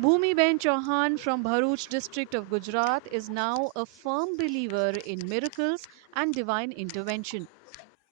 Bhumiben Chauhan from Bharuch district of Gujarat is now a firm believer in miracles and divine intervention.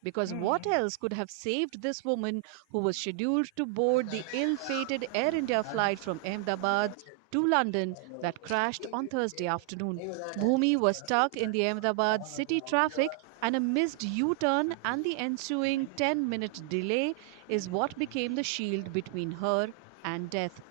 Because what else could have saved this woman who was scheduled to board the ill fated Air India flight from Ahmedabad to London that crashed on Thursday afternoon? Bhumi was stuck in the Ahmedabad city traffic, and a missed U turn and the ensuing 10-minute delay is what became the shield between her and death.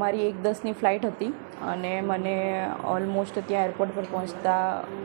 મારી 1:10ની flight હતી અને મને almost ત્યાં airport પર પહોંચતા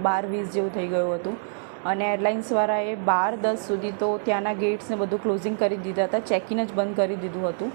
12:20 જેવું થઈ ગયું હતું અને એરલાઇન્સવાળાએ 12:10 સુધી તો ત્યાંના ગેટ્સને બધું ક્લોઝિંગ કરી દીધા હતા, ચેક ઇન જ બંધ કરી દીધું હતું.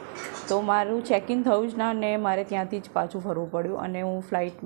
તો મારું ચેક ઇન થયું જ ના ને મારે ત્યાંથી જ પાછું ફરવું પડ્યું અને હું ફ્લાઇટ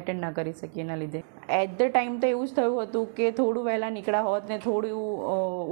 એટેન્ડ ના કરી શકી એના લીધે. એટ ધ ટાઈમ તો એવું જ થયું હતું કે થોડું વહેલાં નીકળ્યા હોત ને થોડું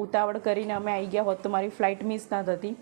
ઉતાવળ કરીને અમે આવી ગયા હોત તો મારી ફ્લાઇટ મિસ ના થતી.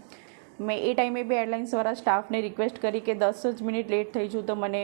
મેં એ ટાઈમે બી એરલાઇન્સવાળા સ્ટાફને રિક્વેસ્ટ કરી કે 10 જ મિનિટ લેટ થઈ છું તો મને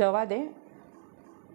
જવા દે.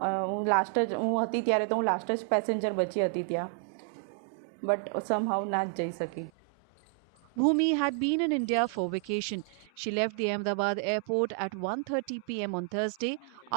હું હતી ત્યારે તો હું લાસ્ટ જ પેસેન્જર બચી હતી ત્યાં, બટ સમહાઉ ના જ જઈ શકી. Bhumi had been in India for vacation. She left the Ahmedabad airport at 1:30 p.m. on Thursday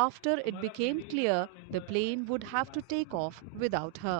after it became clear the plane would have to take off without her.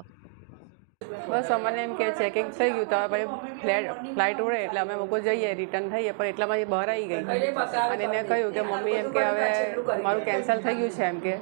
બસ અમને એમ કે checking થઈ ગયું તો હવે ભાઈ ફ્લાઇટ ઉડે એટલે અમે લોકો જઈએ રિટર્ન થઈએ, પણ એટલામાં એ બહાર આવી ગઈ અને એને કહ્યું કે મમ્મી એમ કે હવે મારું કેન્સલ થઈ ગયું છે, એમ કે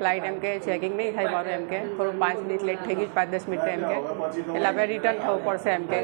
ફ્લાઇટ એમ કે ચેકિંગ નહીં થાય મારું, એમ કે થોડું 5 મિનિટ લેટ થઈ ગયું, 5-10 મિનિટ એમ કે એટલે આપણે રિટર્ન થવું પડશે એમ કે.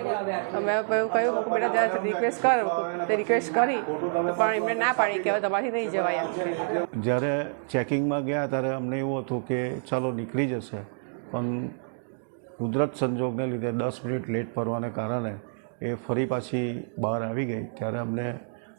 તો મેં કહ્યું બેટા જરા રિક્વેસ્ટ કર, તે રિક્વેસ્ટ કરી તો પણ એમણે ના પાડી કે હવે તમારી નહીં જવાય એમ કે. જ્યારે ચેકિંગમાં ગયા ત્યારે અમને એવું હતું કે ચાલો નીકળી જશે, પણ કુદરત સંજોગને લીધે 10 મિનિટ લેટ પડવાને કારણે એ ફરી પાછી બહાર આવી ગઈ. ત્યારે અમને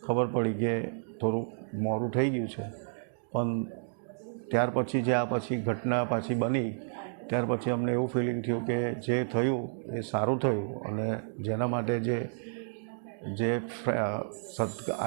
ખબર પડી કે થોડું મોડું થઈ ગયું છે, પણ ત્યાર પછી જે આ પછી ઘટના પાછી બની ત્યાર પછી અમને એવું ફિલિંગ થયું કે જે થયું એ સારું થયું અને જેના માટે જે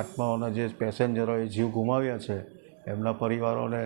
આત્માઓના જે પેસેન્જરોએ જીવ ગુમાવ્યા છે એમના પરિવારોને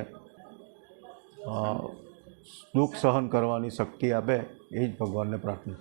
દુઃખ સહન કરવાની શક્તિ આપે એ જ ભગવાનને પ્રાર્થના.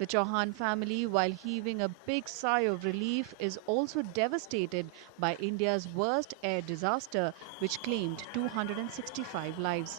The Chauhan family, while heaving a big sigh of relief, is also devastated by India's worst air disaster, which claimed 265 lives.